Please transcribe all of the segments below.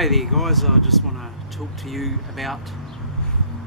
Hey there guys, I just want to talk to you about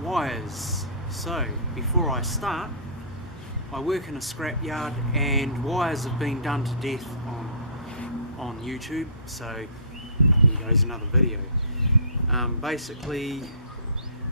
wires. So before I start, I work in a scrapyard and wires have been done to death on YouTube, so here goes another video. Basically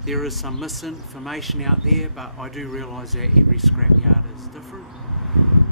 there is some misinformation out there, but I do realise that every scrapyard is different.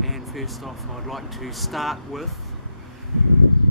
And first off, I'd like to start with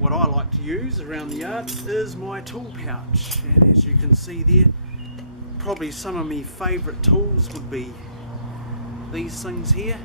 what I like to use around the yard is my tool pouch, and as you can see there, probably some of my favourite tools would be these things here,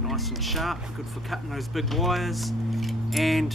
nice and sharp, good for cutting those big wires, and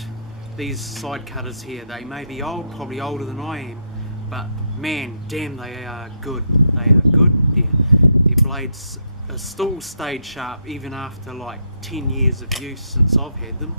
these side cutters here. They may be old, probably older than I am, but man, damn, they are good. They are good. Their blades are still stayed sharp even after like 10 years of use since I've had them.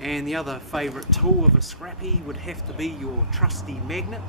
And the other favourite tool of a scrappy would have to be your trusty magnet.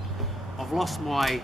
I've lost my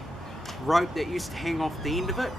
rope that used to hang off the end of it,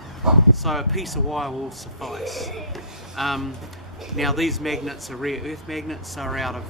so a piece of wire will suffice. Now these magnets are rare earth magnets, so are out of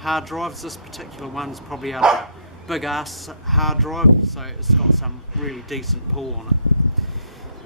hard drives. This particular one's probably out of a big ass hard drive, so it's got some really decent pull on it.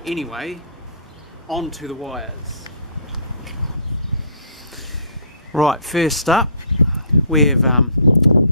Anyway, on to the wires. Right, first up we have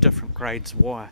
different grades of wire.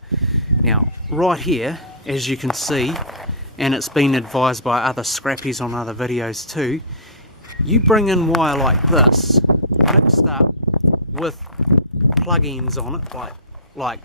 Now right here, as you can see, and it's been advised by other scrappies on other videos too, you bring in wire like this mixed up with plug-ins on it, like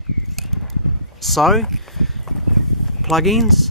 so, plug-ins,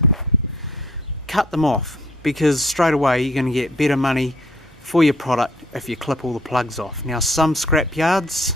cut them off, because straight away you're going to get better money for your product if you clip all the plugs off. Now some scrapyards,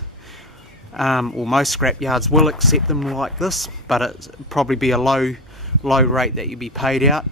or most scrapyards, will accept them like this, but it'll probably be a low rate that you'll be paid out.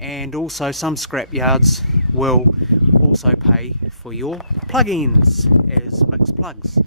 And also some scrapyards will also pay for your plug-ins as mixed plugs,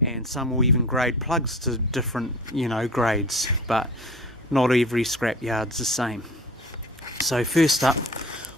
and some will even grade plugs to different, grades, but not every scrapyard's the same. So first up,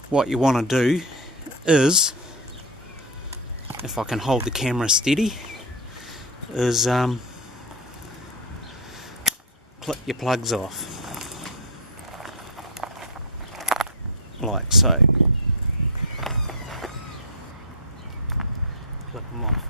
what you want to do is, if I can hold the camera steady, is clip your plugs off like so. Clip them off.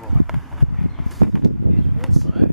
Right. Also,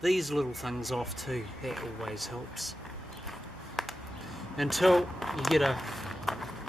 these little things off too. That always helps. Until you get a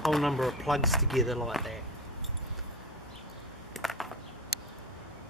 whole number of plugs together like that.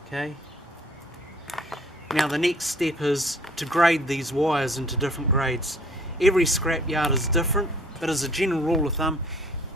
Okay. Now the next step is to grade these wires into different grades. Every scrapyard is different, but as a general rule of thumb,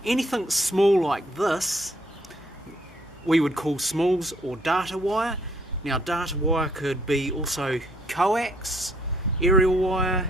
anything small like this we would call smalls or data wire. Now data wire could be also coax, aerial wire,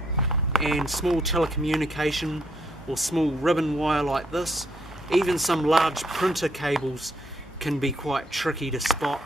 and small telecommunication or small ribbon wire like this. Even some large printer cables can be quite tricky to spot.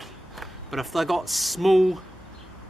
But if they got small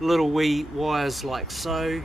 little wee wires like so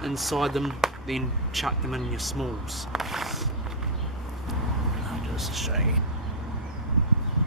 inside them, then chuck them in your smalls. I'll just show you.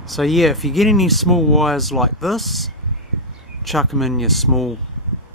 So yeah, if you get any small wires like this, chuck them in your small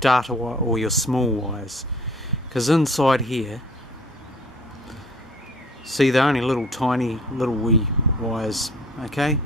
data wire or your small wires, because inside here, see, they're only little tiny little wee wires. Okay,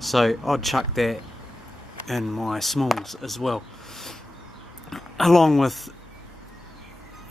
so I'd chuck that in my smalls as well, along with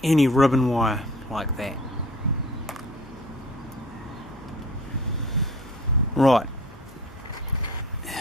any ribbon wire like that. Right,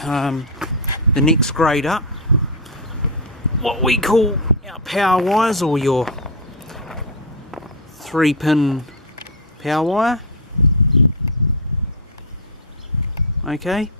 the next grade up, what we call our power wires, or your 3-pin power wire. Okay,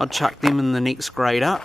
I'd chuck them in the next grade up,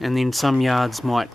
and then some yards might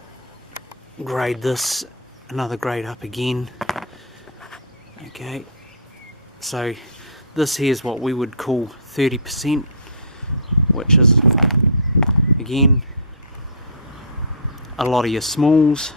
grade this another grade up again. Okay, so this here is what we would call 30%, which is again a lot of your smalls.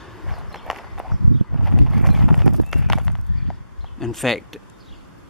In fact,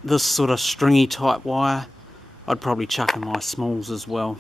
this sort of stringy type wire I'd probably chuck in my smalls as well.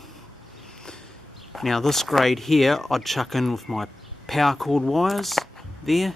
Now this grade here I'd chuck in with my power cord wires there.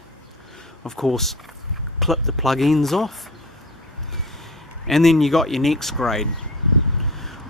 Of course, clip the plug ends off, and then you got your next grade,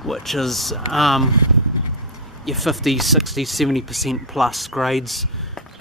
which is your 50, 60, 70% plus grades,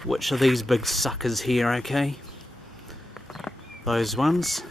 which are these big suckers here, okay? Those ones.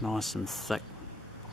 Nice and thick,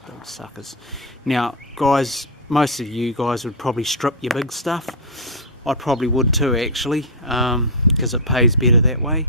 big suckers. Now guys, most of you guys would probably strip your big stuff. I probably would too actually, because it pays better that way.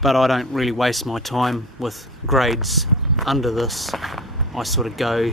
But I don't really waste my time with grades under this. I sort of go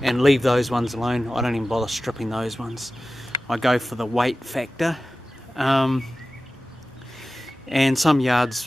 and leave those ones alone. I don't even bother stripping those ones. I go for the weight factor. And some yards,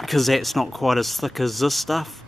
because that's not quite as thick as this stuff,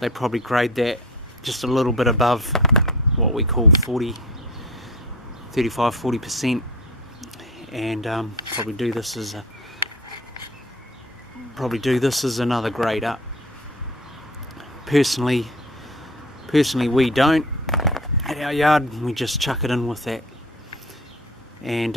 they probably grade that just a little bit above what we call 35-40%, and probably do this as another grade up. Personally we don't at our yard. We just chuck it in with that, and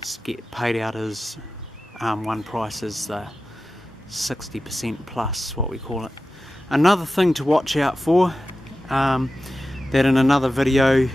just get paid out as one price as the 60% plus, what we call it. Another thing to watch out for, that in another video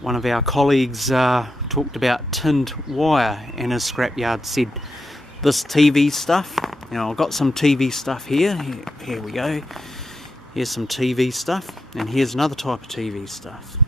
one of our colleagues talked about tinned wire in his scrapyard, said this TV stuff. You know, I've got some TV stuff here. Here we go. Here's some TV stuff, and here's another type of TV stuff.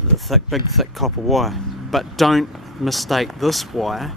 The big thick copper wire. But don't mistake this wire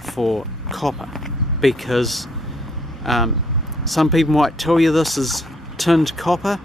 for copper, because some people might tell you this is tinned copper,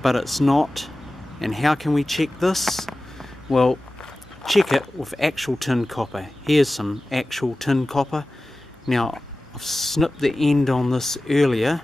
but it's not. And how can we check this? Well, check it with actual tinned copper. Here's some actual tinned copper. Now, I've snipped the end on this earlier,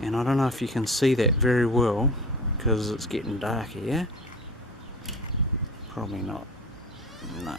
and I don't know if you can see that very well because it's getting dark here. Probably not. No.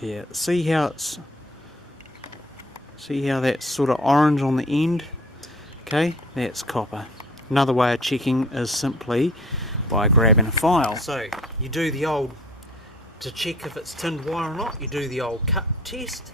Yeah, see how that's sort of orange on the end? Okay, that's copper. Another way of checking is simply by grabbing a file. So you do the old, to check if it's tinned wire or not, you do the old cut test.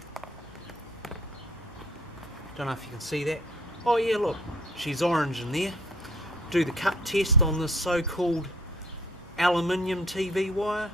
Don't know if you can see that. Oh yeah, look, she's orange in there. Do the cut test on this so-called aluminium TV wire.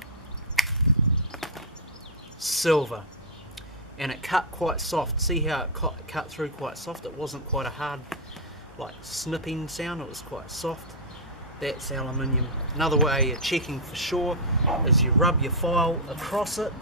Silver. And it cut quite soft. See how it cut through quite soft? It wasn't quite a hard, like, snipping sound. It was quite soft. That's aluminium. Another way of checking for sure is you rub your file across it,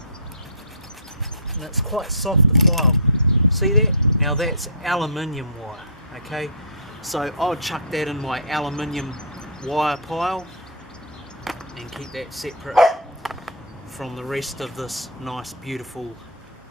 and it's quite soft, the file. See that? Now that's aluminium wire. Okay, so I'll chuck that in my aluminium wire pile and keep that separate from the rest of this nice beautiful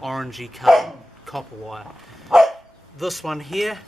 orangey coloured copper wire. This one here,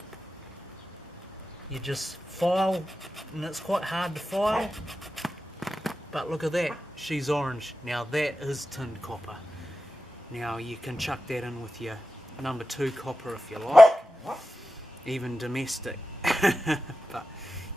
you just file, and it's quite hard to file, but look at that, she's orange. Now that is tinned copper. Now you can chuck that in with your number 2 copper if you like, even domestic, but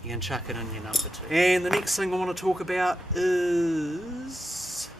you can chuck it in your number 2. And the next thing I want to talk about is,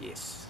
yes,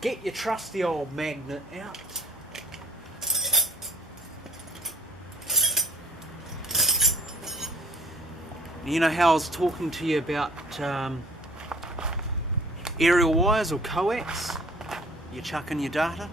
get your trusty old magnet out. You know how I was talking to you about aerial wires or coax? You chuck in your data.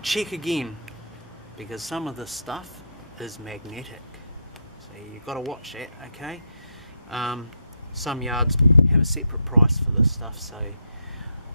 Check again, because some of this stuff is magnetic. So you've got to watch that, okay? Some yards have a separate price for this stuff, so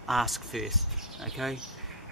ask first, okay?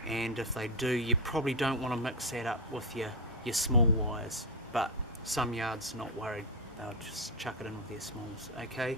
And if they do, you probably don't want to mix that up with your small wires, but some yards not worried. They'll just chuck it in with their smalls, okay?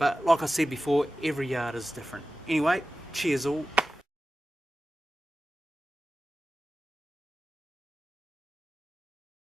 But like I said before, every yard is different. Anyway, cheers all.